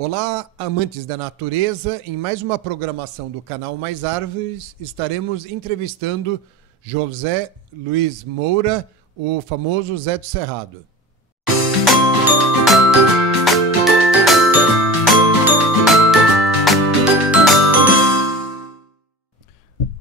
Olá, amantes da natureza. Em mais uma programação do canal Mais Árvores, estaremos entrevistando José Luiz Moura, o famoso Zé do Cerrado.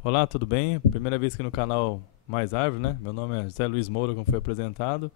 Olá, tudo bem? Primeira vez aqui no canal Mais Árvores, né? Meu nome é José Luiz Moura, como foi apresentado.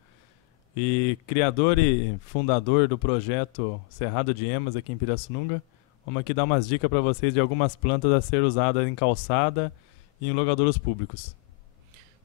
E criador e fundador do projeto Cerrado de Emas aqui em Pirassununga. Vamos aqui dar umas dicas para vocês de algumas plantas a ser usadas em calçada e em logradouros públicos.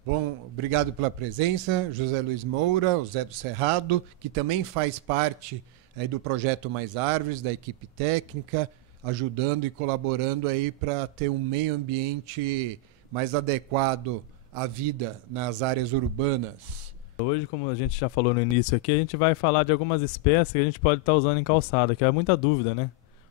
Bom, obrigado pela presença, José Luiz Moura, o Zé do Cerrado, que também faz parte aí do projeto Mais Árvores, da equipe técnica, ajudando e colaborando aí para ter um meio ambiente mais adequado à vida nas áreas urbanas. Hoje, como a gente já falou no início aqui, a gente vai falar de algumas espécies que a gente pode estar usando em calçada, que é muita dúvida, né?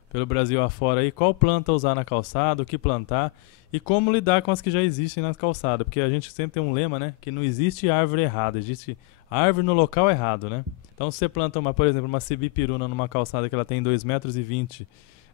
Pelo Brasil afora aí, qual planta usar na calçada, o que plantar e como lidar com as que já existem nas calçadas, porque a gente sempre tem um lema, né? Que não existe árvore errada, existe árvore no local errado, né? Então, se você planta, por exemplo, uma cibipiruna numa calçada que ela tem 2,20 metros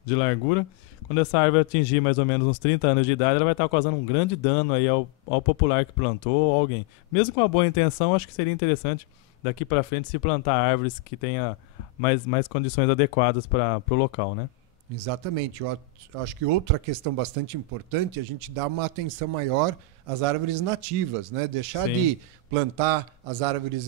de largura, quando essa árvore atingir mais ou menos uns 30 anos de idade, ela vai estar causando um grande dano aí ao popular que plantou ou alguém. Mesmo com uma boa intenção, acho que seria interessante daqui para frente se plantar árvores que tenham mais condições adequadas para o local, né? Exatamente. Eu acho que outra questão bastante importante é a gente dar uma atenção maior às árvores nativas, né? Deixar Sim. de plantar as árvores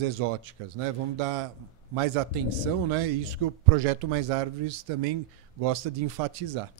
exóticas, né? Vamos dar mais atenção, né? Isso que o projeto Mais Árvores também gosta de enfatizar.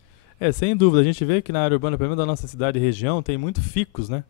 Sem dúvida. A gente vê que na área urbana, pelo menos da nossa cidade e região, tem muito ficus, né?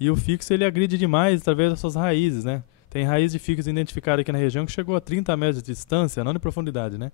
E o ficus, ele agride demais através das suas raízes, né? Tem raiz de ficus identificada aqui na região que chegou a 30 metros de distância, não de profundidade, né?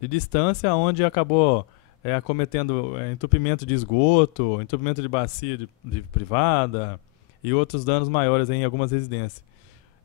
De distância, onde acabou acometendo entupimento de esgoto, entupimento de bacia de privada e outros danos maiores em algumas residências.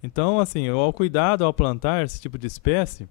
Então, assim, ao cuidado ao plantar esse tipo de espécie,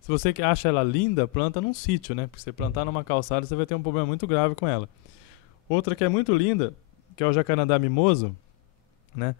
se você acha ela linda, planta num sítio, né? Porque se você plantar numa calçada, você vai ter um problema muito grave com ela. Outra que é muito linda, que é o jacarandá mimoso, né?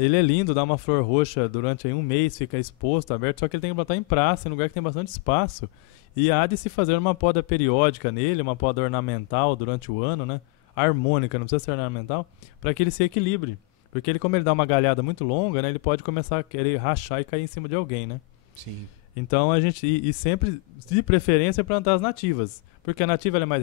Ele é lindo, dá uma flor roxa durante aí um mês, fica exposto, aberto, só que ele tem que plantar em praça, em lugar que tem bastante espaço. E há de se fazer uma poda periódica nele, uma poda ornamental durante o ano, né? Harmônica, não precisa ser ornamental, para que ele se equilibre. Porque ele, como ele dá uma galhada muito longa, né? Ele pode começar a querer rachar e cair em cima de alguém, né? Sim. Então a gente, e sempre, de preferência, plantar as nativas. Porque a nativa ela é mais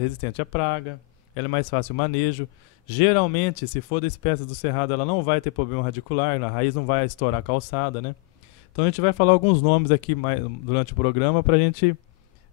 resistente à praga, ela é mais fácil manejo. Geralmente, se for da espécie do cerrado, ela não vai ter problema radicular, a raiz não vai estourar a calçada, né? Então a gente vai falar alguns nomes aqui durante o programa para a gente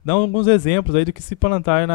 dar alguns exemplos aí do que se plantar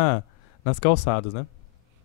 nas calçadas, né?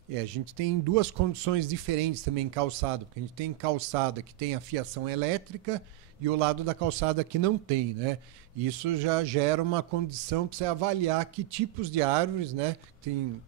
A gente tem duas condições diferentes também em calçado, porque a gente tem calçada que tem a fiação elétrica e o lado da calçada que não tem, né? Isso já gera uma condição para você avaliar que tipos de árvores, né? Tem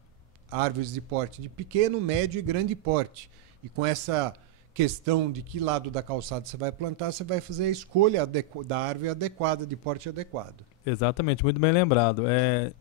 árvores de porte de pequeno, médio e grande porte. E com essa questão de que lado da calçada você vai plantar, você vai fazer a escolha da árvore adequada, de porte adequado. Exatamente, muito bem lembrado.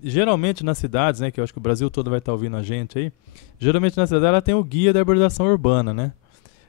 Geralmente nas cidades, né, que eu acho que o Brasil todo vai estar ouvindo a gente aí, geralmente na cidade ela tem o guia da arborização urbana, né?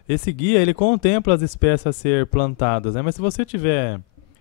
Esse guia, ele contempla as espécies a ser plantadas, né? Mas se você tiver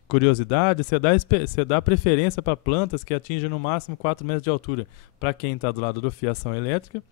curiosidade, você dá preferência para plantas que atingem no máximo 4 metros de altura, para quem está do lado da fiação elétrica.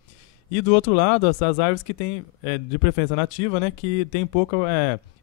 E do outro lado, as árvores que têm, de preferência nativa, né, que tem pouca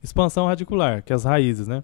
expansão radicular, que é as raízes, né?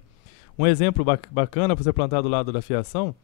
Um exemplo bacana para você plantar do lado da fiação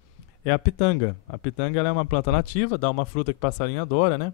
é a pitanga. A pitanga ela é uma planta nativa, dá uma fruta que passarinho adora, né?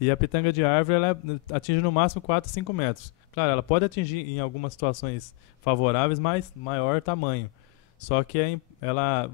E a pitanga de árvore ela atinge no máximo 4 a 5 metros. Claro, ela pode atingir em algumas situações favoráveis, mas maior tamanho. Só que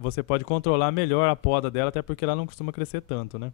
você pode controlar melhor a poda dela, até porque ela não costuma crescer tanto, né?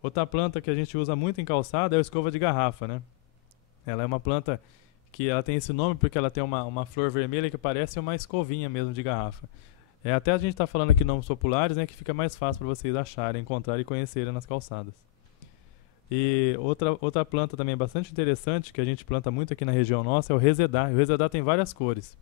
Outra planta que a gente usa muito em calçada é a escova de garrafa, né? Ela é uma planta que ela tem esse nome porque ela tem uma flor vermelha que parece uma escovinha mesmo de garrafa. Até a gente está falando aqui nomes populares, né, que fica mais fácil para vocês acharem, encontrarem e conhecerem nas calçadas. E outra planta também bastante interessante, que a gente planta muito aqui na região nossa, é o resedá. O resedá tem várias cores.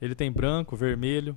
Ele tem branco, vermelho,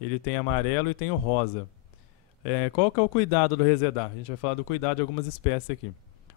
ele tem amarelo e tem o rosa. Qual que é o cuidado do resedá? A gente vai falar do cuidado de algumas espécies aqui.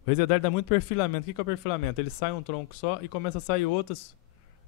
O resedar dá muito perfilamento. O que é o perfilamento? Ele sai um tronco só e começa a sair outros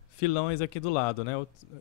filões aqui do lado, né?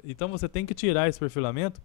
Então você tem que tirar esse perfilamento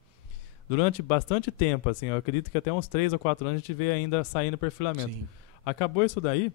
durante bastante tempo, assim, eu acredito que até uns 3 ou 4 anos a gente vê ainda saindo perfilamento. Sim. Acabou isso daí,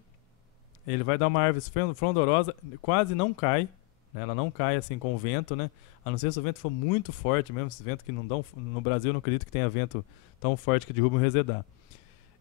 ele vai dar uma árvore frondorosa, quase não cai, né? Ela não cai assim com o vento, né? A não ser se o vento for muito forte mesmo, esse vento que não dão, no Brasil eu não acredito que tenha vento tão forte que derruba um resedar.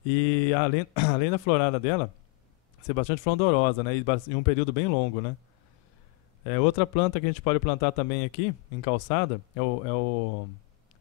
E além da florada dela, ser bastante frondorosa, né? E um período bem longo, né? Outra planta que a gente pode plantar também aqui, em calçada, é o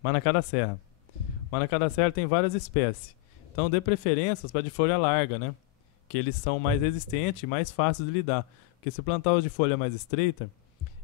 Manacá da Serra. O Manacá da Serra tem várias espécies. Então dê preferências para de folha larga, né? Que eles são mais resistentes e mais fáceis de lidar. Porque se plantar os de folha mais estreita,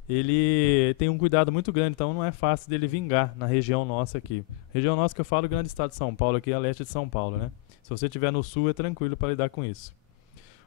ele tem um cuidado muito grande, então não é fácil dele vingar na região nossa aqui. Região nossa que eu falo, grande estado de São Paulo, aqui é a leste de São Paulo, né? Se você estiver no sul, é tranquilo para lidar com isso.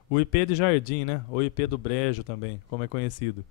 O ipê de jardim, né? Ou ipê do brejo também, como é conhecido.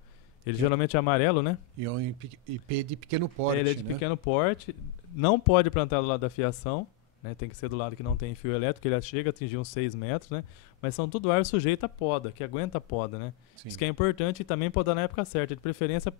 Ele geralmente é amarelo, né? E é um ipê de pequeno porte, Ele é de né? pequeno porte, não pode plantar do lado da fiação, né? Tem que ser do lado que não tem fio elétrico, ele chega a atingir uns 6 metros, né? Mas são tudo árvores sujeitas a poda, que aguenta a poda, né? Sim. Isso que é importante e também podar na época certa. De preferência,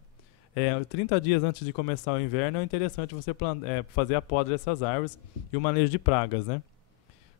30 dias antes de começar o inverno, é interessante você fazer a poda dessas árvores e o manejo de pragas, né?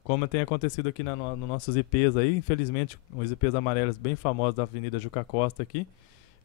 Como tem acontecido aqui nos nossos ipês aí, infelizmente, os ipês amarelos bem famosos da Avenida Juca Costa aqui,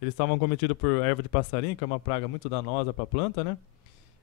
eles estavam cometidos por erva de passarinho, que é uma praga muito danosa para a planta, né?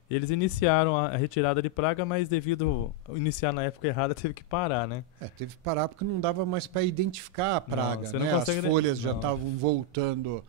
Eles iniciaram a retirada de praga, mas devido a iniciar na época errada, teve que parar, né? Teve que parar porque não dava mais para identificar a praga, não, né? As folhas já não. estavam voltando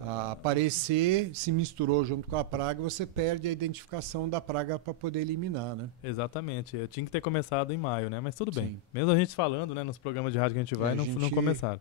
a aparecer, se misturou junto com a praga, você perde a identificação da praga para poder eliminar, né? Exatamente. Eu tinha que ter começado em maio, né? Mas tudo bem. Sim. Mesmo a gente falando, né, nos programas de rádio que a gente vai, não começaram.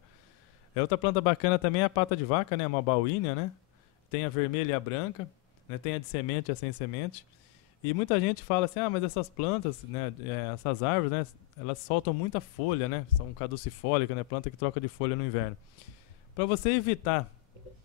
Outra planta bacana também é a pata de vaca, né? Uma baúínia, né? Tem a vermelha e a branca, né? Tem a de semente e a sem semente. E muita gente fala assim, mas essas plantas, né? Essas árvores, né? Elas soltam muita folha, né? São caducifólicas, né? Planta que troca de folha no inverno. Para você evitar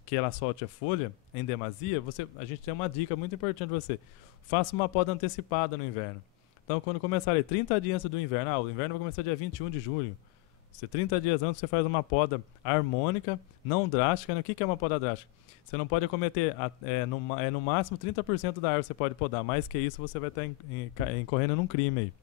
que ela solte a folha em demasia, a gente tem uma dica muito importante para você. Faça uma poda antecipada no inverno. Então, quando começar ali 30 dias antes do inverno, o inverno vai começar dia 21 de julho. 30 dias antes você faz uma poda harmônica, não drástica. Né? O que é uma poda drástica? Você não pode cometer, no máximo 30% da árvore você pode podar. Mais que isso você vai estar incorrendo num crime aí.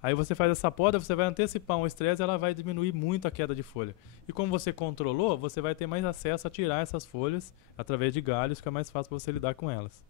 Aí você faz essa poda, você vai antecipar um estresse, ela vai diminuir muito a queda de folha. E como você controlou, você vai ter mais acesso a tirar essas folhas através de galhos, fica mais fácil para você lidar com elas.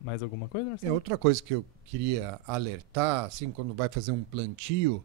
Mais alguma coisa, Marcelo? Outra coisa que eu queria alertar, assim, quando vai fazer um plantio,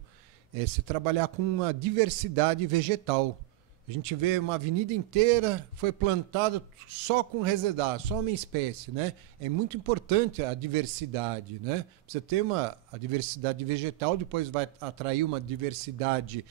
é se trabalhar com uma diversidade vegetal. A gente vê uma avenida inteira foi plantada só com resedar, só uma espécie, né? É muito importante a diversidade, né? Você ter a diversidade vegetal, depois vai atrair uma diversidade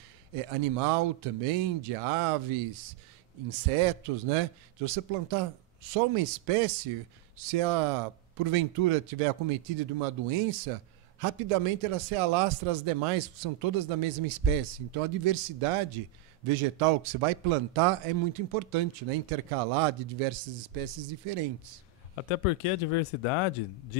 animal também, de aves, insetos, né? Se você plantar só uma espécie, se ela porventura tiver acometida de uma doença, rapidamente ela se alastra às demais, que são todas da mesma espécie. Então a diversidade vegetal que você vai plantar é muito importante, né? Intercalar de diversas espécies diferentes. Até porque a diversidade de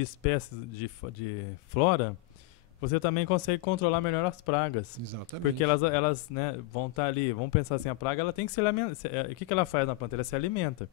espécies de flora, você também consegue controlar melhor as pragas. Exatamente. Porque elas né, vão estar ali, vamos pensar assim, a praga ela tem que se alimentar. O que ela faz na planta? Ela se alimenta.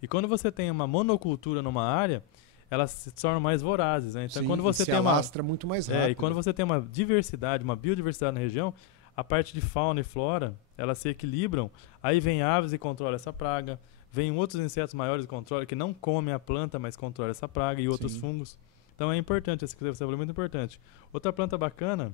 E quando você tem uma monocultura numa área, elas se tornam mais vorazes. Né? Então, sim, quando você se tem alastra muito mais rápido. E quando você tem uma diversidade, uma biodiversidade na região, a parte de fauna e flora, elas se equilibram, aí vem aves e controla essa praga, vem outros insetos maiores e controla, que não comem a planta, mas controla essa praga, e outros fungos. Então é importante, esse que você falou é muito importante. Outra planta bacana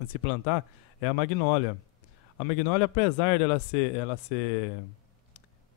de se plantar é a magnólia. A magnólia, apesar dela ser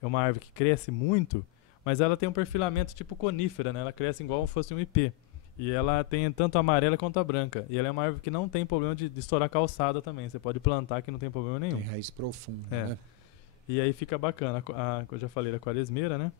uma árvore que cresce muito, mas ela tem um perfilamento tipo conífera, né? Ela cresce igual se fosse um ipê. E ela tem tanto a amarela quanto a branca. E ela é uma árvore que não tem problema de estourar calçada também. Você pode plantar que não tem problema nenhum. Tem raiz profunda, né? E aí fica bacana. Eu já falei da quaresmeira, né?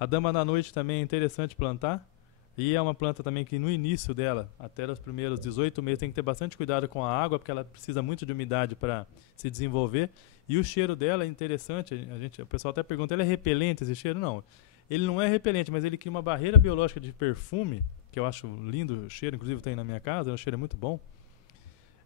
A dama da noite também é interessante plantar. E é uma planta também que no início dela, até os primeiros 18 meses, tem que ter bastante cuidado com a água, porque ela precisa muito de umidade para se desenvolver. E o cheiro dela é interessante. O pessoal até pergunta, ele é repelente esse cheiro? Não. Ele não é repelente, mas ele cria uma barreira biológica de perfume, que eu acho lindo o cheiro, inclusive tem na minha casa, o cheiro é muito bom.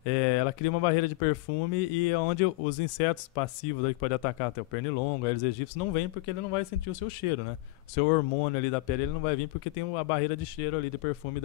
ela cria uma barreira de perfume e é onde os insetos passivos aí, que podem atacar até o pernilongo, aedes aegypti, não vêm porque ele não vai sentir o seu cheiro, né? O seu hormônio ali da pele ele não vai vir porque tem a barreira de cheiro ali de perfume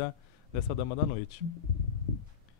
dessa dama da noite.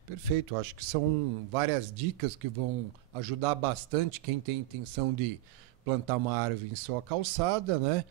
Perfeito, acho que são várias dicas que vão ajudar bastante quem tem intenção de plantar uma árvore em sua calçada, né?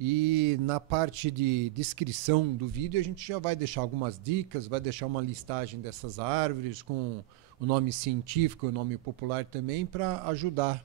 E na parte de descrição do vídeo a gente já vai deixar algumas dicas, vai deixar uma listagem dessas árvores com o nome científico, o nome popular também, para ajudar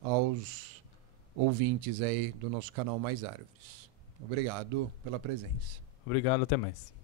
aos ouvintes aí do nosso canal Mais Árvores. Obrigado pela presença. Obrigado, até mais.